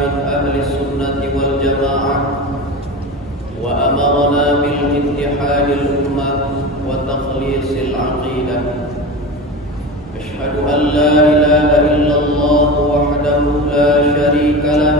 من أهل السنة والجماعة وأمرنا بالاتحاد الأمة وتخليص العقيدة. أشهد أن لا إله إلا الله وحده لا شريك له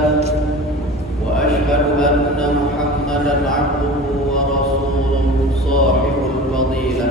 وأشهد أن محمدا عبده ورسوله صاحب الفضيلة.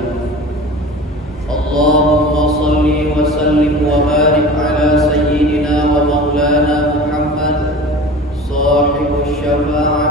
اللهم صل وسلم وبارك على سيدنا ومولانا محمد صاحب الشفاعة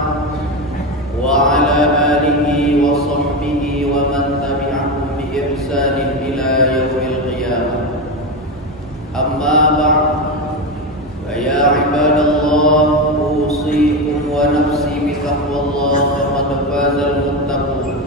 وعلى آله وصحبه ومن تبعهم بإحسان إلى يوم القيامة. أما بعد، فيا عباد الله، أوصيكم ونفسي بتقوى الله فقد فاز المتقون.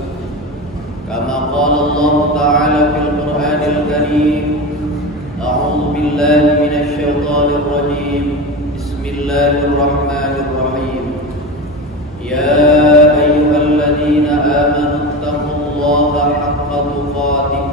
كما قال الله تعالى في القرآن الكريم: أعوذ بالله من الشيطان الرجيم. بسم الله الرحمن الرحيم. يا أيها الذين آمنوا اتقوا الله حق تقاته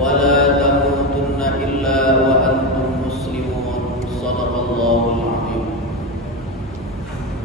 ولا تموتن إلا وأنتم مسلمون. صدق الله العظيم.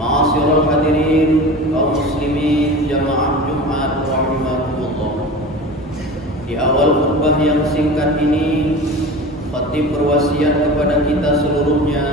Ma'asyiral hadirin kaum muslimin jamaah Jumat rahimakumullah. Di awal khutbah yang singkat ini, khatib berwasiat kepada kita seluruhnya,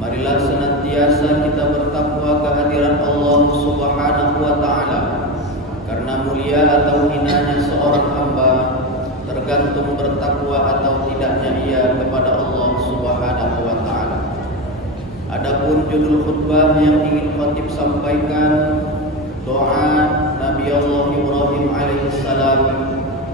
marilah senantiasa kita bertakwa kehadiran Allah Subhanahu wa taala, karena mulia atau hinanya seorang hamba tergantung bertakwa atau tidaknya ia kepada Allah Subhanahu wa taala. Adapun judul khutbah yang ingin khatib sampaikan, doa Nabi Allah Ibrahim alaihissalam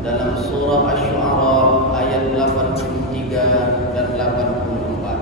dalam surah Asy-Syu'ara ayat 83 dan 84.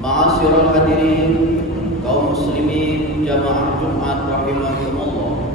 Ma'asyiral hadirin kaum muslimin jamaah Jumat rahimakumullah.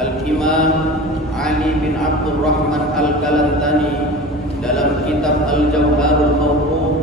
Al-Imam Ali bin Abdul Rahman Al-Kalantani dalam kitab Al-Jawharul Mawquf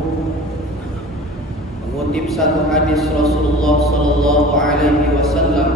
mengutip satu hadis Rasulullah sallallahu alaihi wasallam.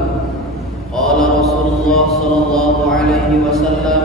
Qala Rasulullah sallallahu alaihi wasallam,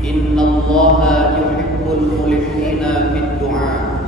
"Innallaha yuhibbul mulihina bid du'a."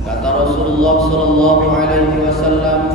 Kata Rasulullah sallallahu alaihi wasallam,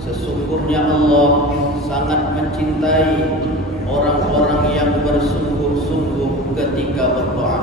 sesungguhnya Allah sangat mencintai orang-orang yang bersungguh-sungguh ketika berdoa.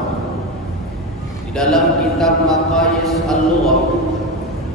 Di dalam kitab Maqayis Al-Lughah,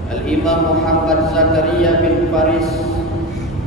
Al-Imam Muhammad Zakaria bin Faris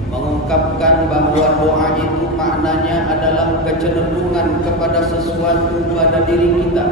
mengungkapkan bahwa doa itu maknanya adalah kecenderungan kepada sesuatu pada diri kita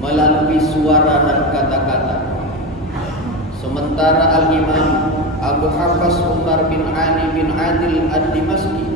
melalui suara dan kata-kata. Sementara Al-Imam Abu Hafs Umar bin Ali bin Adil Ad-Dimashqi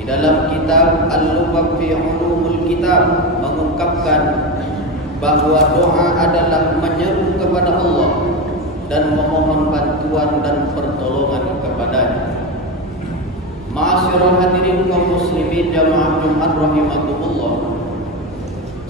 di dalam kitab Al-Lubab fi Ulumul Kitab mengungkapkan bahwa doa adalah menyeru kepada Allah dan memohon bantuan dan pertolongan kepadanya. Ma'asyiral hadirin kaum muslimin jamaah Jumat rahimakumullah.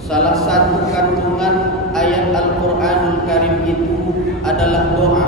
Salah satu kandungan ayat Al-Qur'anul Karim itu adalah doa.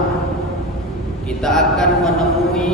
Kita akan menemui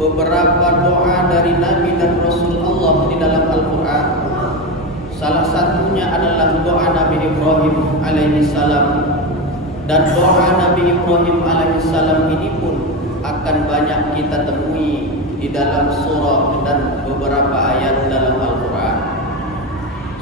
beberapa doa dari Nabi dan Rasul Allah di dalam Al-Qur'an. Salah satunya adalah doa Nabi Ibrahim alaihi salam. Dan doa Nabi Ibrahim alaihissalam ini pun akan banyak kita temui di dalam surah dan beberapa ayat dalam Al-Quran.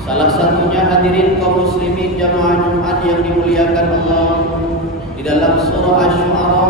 Salah satunya hadirin kaum muslimin jamaah Jumat yang dimuliakan Allah, di dalam surah Asy-Syu'ara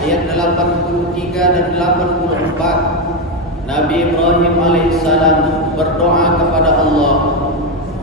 ayat 83 dan 84, Nabi Ibrahim alaihissalam berdoa kepada Allah,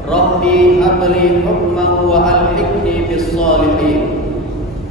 Rabbi habli hukman wa alhiqni bis salihin.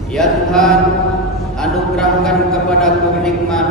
Ya Tuhan, anugerahkan kepadaku hikmah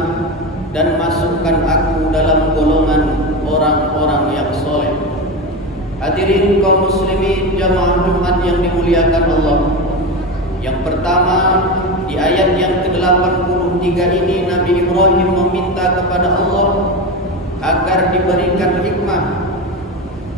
dan masukkan aku dalam golongan orang-orang yang soleh. Hadirin kaum muslimin jamaah Jumat yang dimuliakan Allah. Yang pertama, di ayat yang ke-83 ini Nabi Ibrahim meminta kepada Allah agar diberikan hikmah.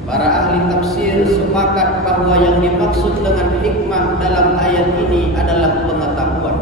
Para ahli tafsir sepakat bahwa yang dimaksud dengan hikmah dalam ayat ini adalah pengetahuan.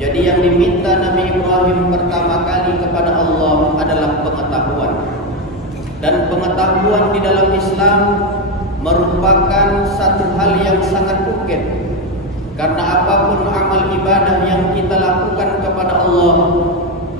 Jadi yang diminta Nabi Ibrahim pertama kali kepada Allah adalah pengetahuan. Dan pengetahuan di dalam Islam merupakan satu hal yang sangat ukit. Karena apapun amal ibadah yang kita lakukan kepada Allah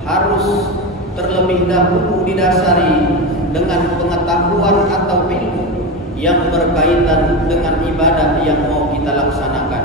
harus terlebih dahulu didasari dengan pengetahuan atau ilmu yang berkaitan dengan ibadah yang mau kita laksanakan.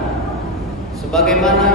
Sebagaimana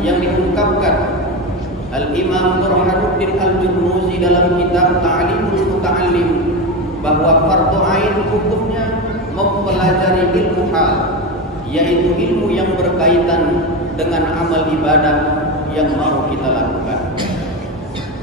yang diungkapkan Al-Imam Burhanuddin Al-Jurmuzi dalam kitab Ta'limul Muta'allim, bahwa fardu ain hukumnya mempelajari ilmu hal, yaitu ilmu yang berkaitan dengan amal ibadah yang mau kita lakukan.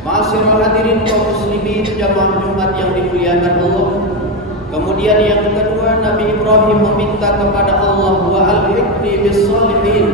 Ma'asyiral hadirin kaum muslimin jamaah Jumat yang dimuliakan Allah. Kemudian yang kedua, Nabi Ibrahim meminta kepada Allah, wa alhiqni bis-shalihin,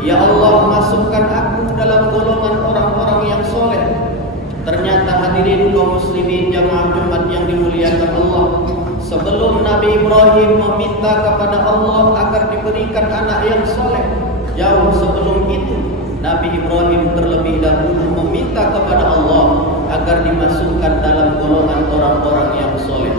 ya Allah masukkan aku dalam golongan orang-orang yang soleh. Ternyata hadirin kaum muslimin jamaah Jumat yang dimuliakan Allah, sebelum Nabi Ibrahim meminta kepada Allah agar diberikan anak yang soleh, jauh sebelum itu Nabi Ibrahim terlebih dahulu meminta kepada Allah agar dimasukkan dalam golongan orang-orang yang soleh.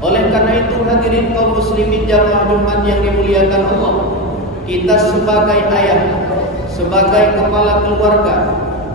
Oleh karena itu hadirin kaum muslimin jamaah Jumat yang dimuliakan Allah, kita sebagai ayah, sebagai kepala keluarga,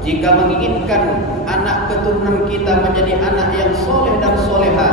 jika menginginkan anak keturunan kita menjadi anak yang soleh dan soleha,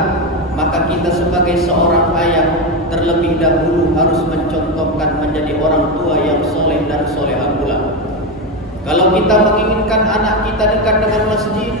maka kita sebagai seorang ayah terlebih dahulu harus mencontohkan menjadi orang tua yang soleh dan soleha pula. Kalau kita menginginkan anak kita dekat dengan masjid,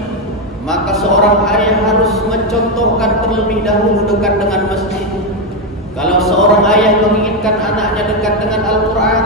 maka seorang ayah harus mencontohkan terlebih dahulu dekat dengan masjid. Kalau seorang ayah menginginkan anaknya dekat dengan Al-Quran,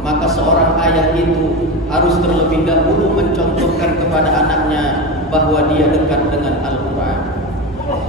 maka seorang ayah itu harus terlebih dahulu mencontohkan kepada anaknya bahwa dia dekat dengan Al-Quran.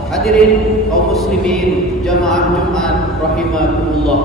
Hadirin kaum muslimin jamaah Jumat rahimakumullah.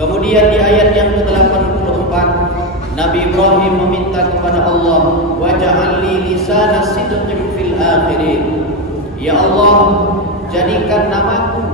Kemudian di ayat yang ke-84, Nabi Ibrahim meminta kepada Allah, waj'alni lisana sidqin fil akhirin, ya Allah jadikan namaku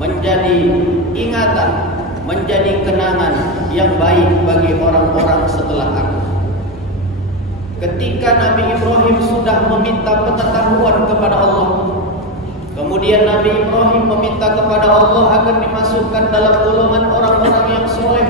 menjadi ingatan, menjadi kenangan yang baik bagi orang-orang setelah aku. Ketika Nabi Ibrahim sudah meminta pengetahuan kepada Allah, kemudian Nabi Ibrahim meminta kepada Allah agar dimasukkan dalam golongan orang-orang yang soleh.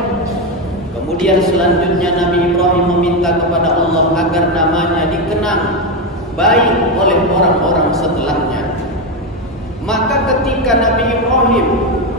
Kemudian selanjutnya Nabi Ibrahim meminta kepada Allah agar namanya dikenang baik oleh orang-orang setelahnya. Maka ketika Nabi Ibrahim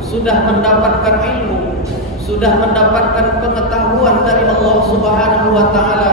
sudah mendapatkan ilmu, sudah mendapatkan pengetahuan dari Allah Subhanahu wa taala,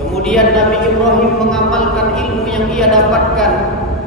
kemudian Nabi Ibrahim mengamalkan ilmu yang ia dapatkan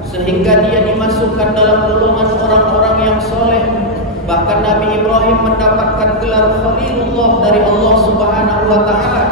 sehingga dia dimasukkan dalam golongan orang-orang yang soleh. Bahkan Nabi Ibrahim mendapatkan gelar Khalilullah dari Allah Subhanahu wa taala.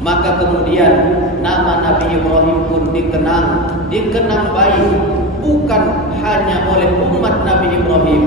Maka kemudian nama Nabi Ibrahim pun dikenang baik, bukan hanya oleh umat Nabi Ibrahim,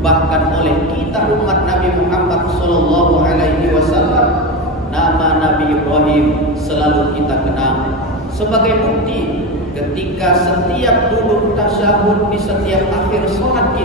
bahkan oleh kita umat Nabi Muhammad sallallahu alaihi wasallam. Nama Nabi Ibrahim selalu kita kenang. Sebagai bukti, ketika setiap duduk tasyahud di setiap akhir salat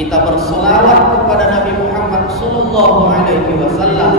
kita berselawat kepada Nabi Muhammad sallallahu alaihi wasallam,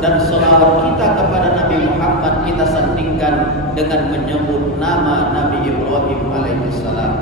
dan selawat kita kepada Nabi Muhammad kita sandingkan dengan menyebut nama Nabi Ibrahim alaihissalam.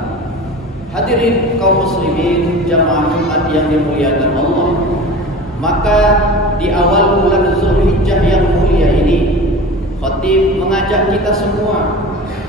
Hadirin kaum muslimin jamaah Jumat yang dimuliakan Allah, maka di awal bulan Zulhijjah yang mulia ini, khatib mengajak kita semua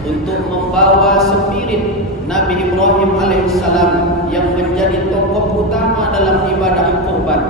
untuk membawa spirit Nabi Ibrahim alaihissalam yang menjadi tokoh utama dalam ibadah kurban.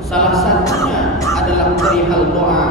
Salah satunya adalah perihal doa.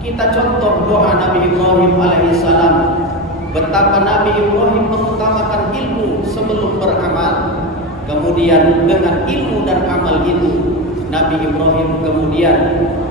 Kita contoh doa Nabi Ibrahim alaihissalam, betapa Nabi Ibrahim mengutamakan ilmu sebelum beramal. Kemudian dengan ilmu dan amal itu, Nabi Ibrahim kemudian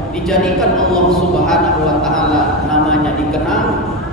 dijadikan Allah Subhanahu wa taala namanya dikenal,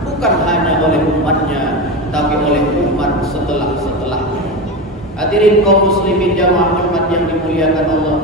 bukan hanya oleh umatnya, tapi oleh umat setelah-setelahnya. Hadirin kaum muslimin jamaah Jumat yang dimuliakan Allah.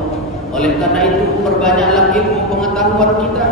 Oleh karena itu perbanyaklah ilmu pengetahuan kita,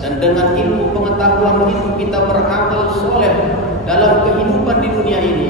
dan dengan ilmu pengetahuan itu kita beramal soleh dalam kehidupan di dunia ini.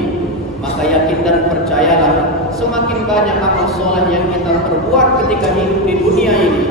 Maka yakin dan percayalah, semakin banyak amal soleh yang kita perbuat ketika hidup di dunia ini,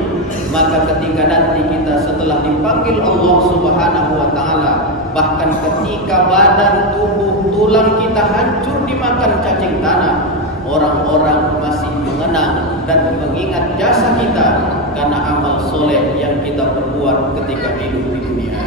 maka ketika nanti kita setelah dipanggil Allah Subhanahu wa taala, bahkan ketika badan, tubuh, tulang kita hancur dimakan cacing tanah, orang-orang masih mengenang dan mengingat jasa kita karena amal soleh yang yang kita perbuat ketika hidup di dunia.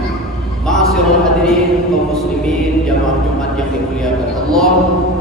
Ma'asyiral hadirin kaum muslimin jamaah Jumat yang dimuliakan Allah,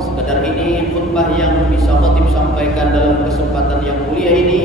sekedar ini khutbah yang bisa khatib sampaikan dalam kesempatan yang mulia ini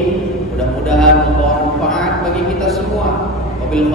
mudah-mudahan membawa manfaat bagi kita semua, wabil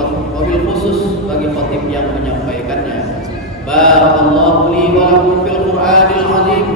khusus bagi khatib yang menyampaikannya. Barakallahu li wa lakum fil Qur'anil azim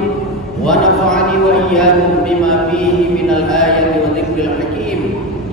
wa nafa'ani wa iyyakum bima fihi minal ayati wa dzikril hakim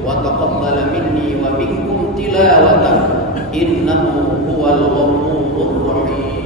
wa taqabbala minni wa minkum tilawatan innahu huwal ghafurur rahim.